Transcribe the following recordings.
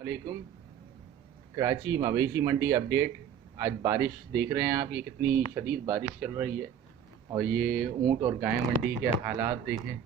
वालेकुम। कराची मवेशी मंडी अपडेट। आज बारिश देख रहे हैं आप, ये कितनी शदीद बारिश चल रही है। और ये ऊंट और गाय मंडी के हालात देखें,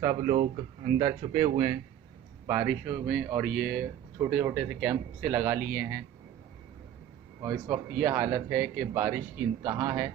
सब लोग अंदर छुपे हुए हैं बारिशों में, और ये छोटे छोटे से कैंप से लगा लिए हैं। और इस वक्त ये हालत है कि बारिश की इंतहा है।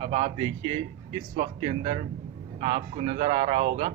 अब आप देखिए, इस वक्त के अंदर आपको नज़र आ रहा होगा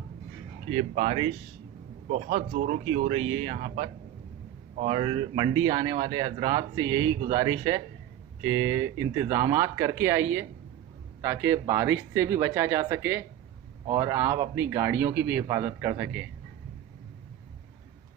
कि ये बारिश बहुत ज़ोरों की हो रही है यहाँ पर। और मंडी आने वाले हजरात से यही गुजारिश है कि इंतज़ामात करके आइए, ताकि बारिश से भी बचा जा सके और आप अपनी गाड़ियों की भी हिफाजत कर सकें।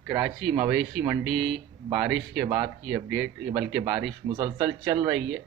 कराची मवेशी मंडी बारिश के बाद की अपडेट, बल्कि बारिश मुसलसल चल रही है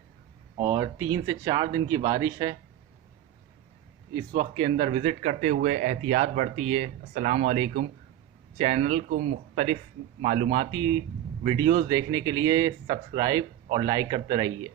और 3 से 4 दिन की बारिश है। इस वक्त के अंदर विज़िट करते हुए एहतियात बरती है। अस्सलाम वालेकुम। चैनल को मुख्तलिफ़ मालूमाती वीडियोज़ देखने के लिए सब्सक्राइब और लाइक करते रहिए।